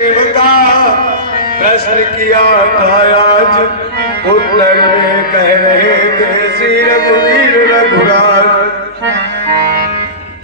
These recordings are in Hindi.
का प्रश्न किया था आज, उत्तर में कह रहे थे श्री रघुवीर रघुराज।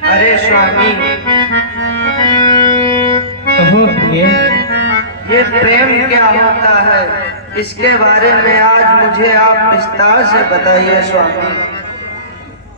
अरे स्वामी, कहो प्रिय, ये प्रेम क्या होता है, इसके बारे में आज मुझे आप विस्तार से बताइए स्वामी।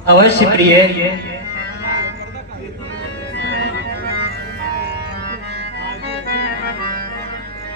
अवश्य प्रिय।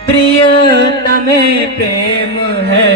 प्रियतमे प्रेम है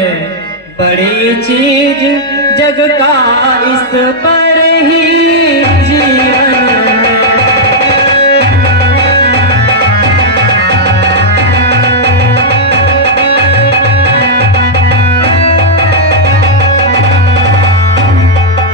बड़ी चीज, जग का इस पर ही जीवन है।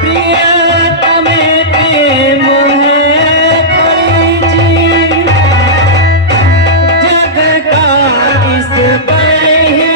प्रियतमे प्रेम है बड़ी चीज, जग का इस पर ही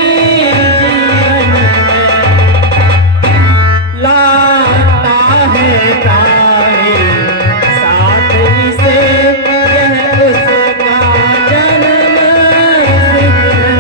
जीवन है। लाता है तारे साथ इसे, यह उसका जन्म सिद्ध है।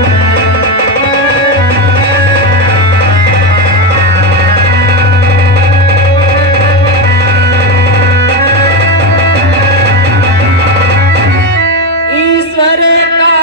ईश्वर का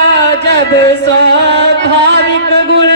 जब स्वाभाविक गुण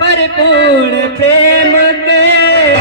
परिपूर्ण प्रेम के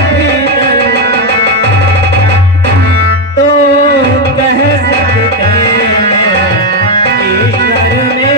भीतर, तो कह सकते हैं ईश्वर में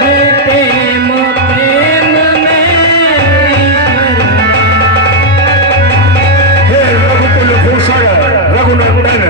है प्रेम, प्रेम में ईश्वर हे रघुकुल भूषण रघुनंदन,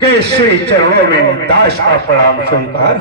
के श्री चरणों में दास का प्रणाम स्वीकार।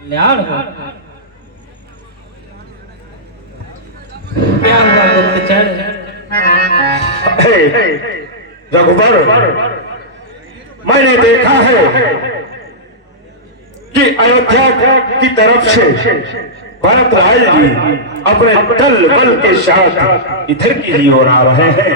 कल्याण हो। क्या हुआ गुप्तचर? हे रघुवर, मैंने देखा है कि अयोध्या की तरफ से भरतलाल जी अपने दल बल के साथ इधर की ही ओर आ रहे हैं।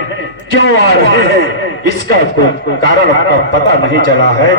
क्यों आ रहे हैं, इसका कोई कारण का पता नहीं चला है।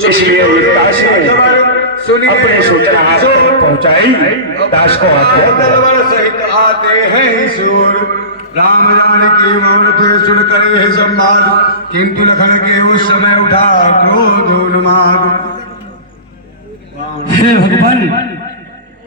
इसलिए दास ने अपनी सूचना आप तक पहुंचाई। दास को तलवार सहित आते हैं ही सूर, राम जानकी मौन थे सुन करे है संवाद, किंतु लखन के उस समय उठा क्रोध उन्माद। हे भगवान,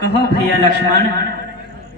कहो भैया लक्ष्मण।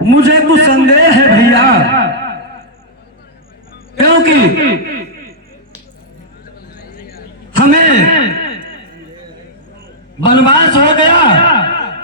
मुझे कुछ संदेह है भैया, क्योंकि हमें वनवास हो गया,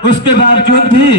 उसके बावजूद भी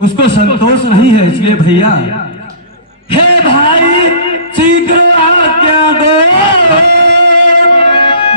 उसको संतोष नहीं है। इसलिए भैया, हे भाई शीघ्र आज्ञा दो,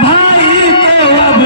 भाई को अब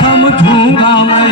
समझूंगा मैं।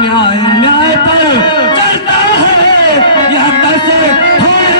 न्याय न्याय पर चलता है, यह कैसे होए?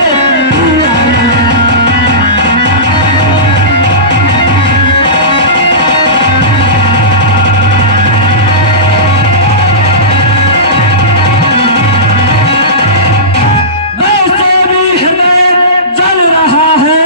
वैसे भी हृदय जल रहा है,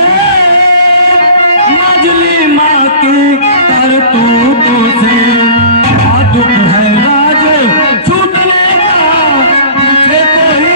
मजली माँ की करतूतों से। दुख है राज छूटने का, मुझे कोई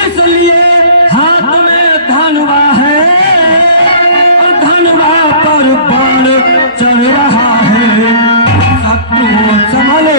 इसलिए हाथ में धनवा है, और धनवा पर बाण चढ़ रहा है। शत्रु संभले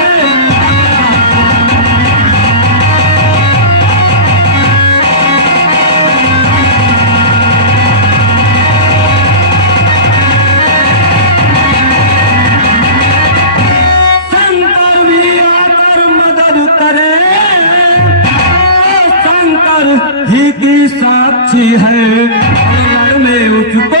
साक्षी है, घर में उसको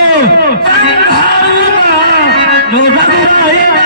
संभालूंगा, रोजा गुराएगा।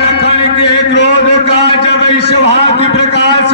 लखन के क्रोध का जब ईश्वादि प्रकाश,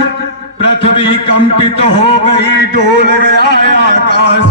पृथ्वी कंपित हो गई, डोल गया आकाश।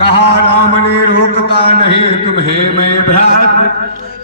कहा राम ने रोकता नहीं तुम्हें मैं भ्रात,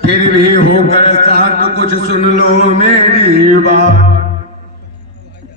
फिर भी होकर शांत कुछ सुन लो मेरी बात।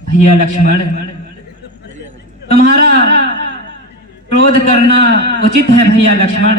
भैया लक्ष्मण, तुम्हारा क्रोध करना उचित है भैया लक्ष्मण,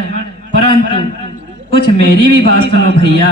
परंतु कुछ मेरी भी बात सुनो भैया।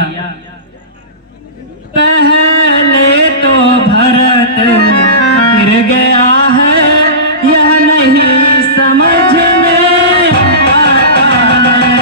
पहले तो भरत गिर गया है, यह नहीं समझ में आता है।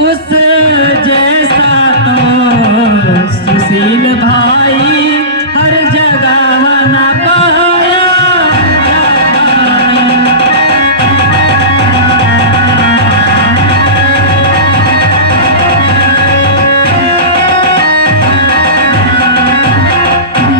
उस जैसा तो सुशील भाई हर जगह न पाया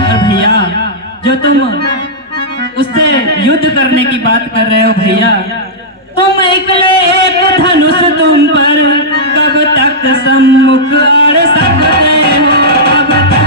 और भैया, जो तुम उससे युद्ध करने की बात कर रहे हो भैया, तुम अकेले एक धनुष तुम पर कब तक सम्मुख अड़ सकते हो? कब तक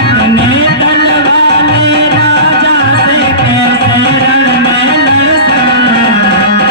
इतने दल वाले राजा से कैसे रण में लड़ सकते हो?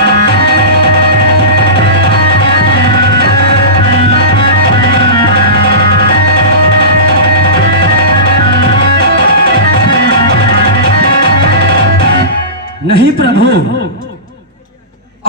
नहीं प्रभु,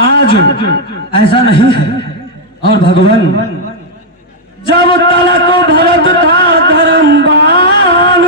आज ऐसा नहीं है। और भगवान, जब तलक भरत था धर्मवान,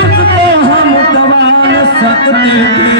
उसको हम दबा न सकते थे।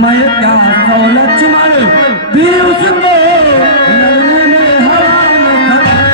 मैं क्या सौ लक्ष्मण भी उसको लड़ने में हरा न सकते।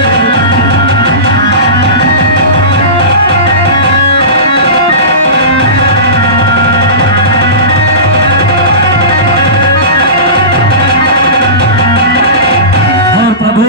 और प्रभु,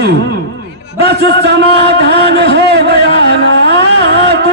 बस समाधान हो गया नाथ,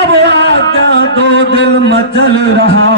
अब आज्ञा दो दिल मचल रहा।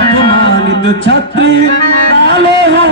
अपमानित छत्री डाले हो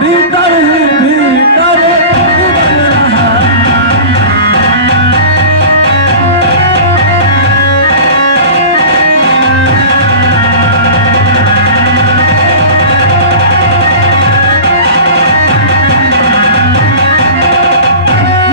भीतर ही भीतर उबल रहा।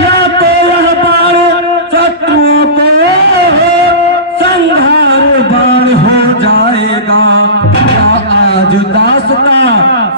या तो यह बाण शत्रुओं को संहार बाण हो जाएगा, या आज दास का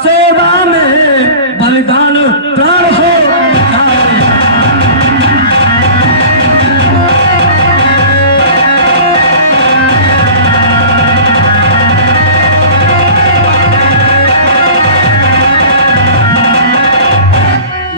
सेवा में बलिदान प्राण हो जाएगा।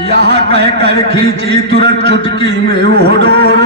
यहाँ कहकर खींची तुरंत चुटकी में वो डोर,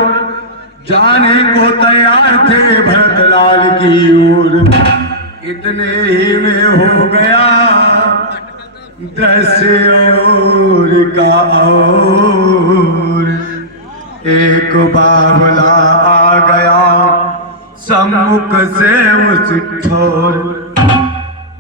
जाने को तैयार थे भरतलाल की ओर। इतने ही में हो गया दृश्य और का और, एक बावला आ गया सम्मुख से उस ठोर।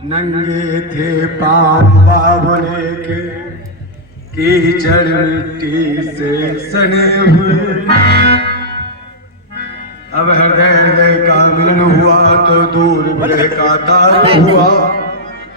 नंगे थे पांव बावले के, कीचड़ मिट्टी से सने हुए। अब हृदय का मिलन हुआ तो दूर भले का तार हुआ।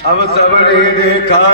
अब सबने देखा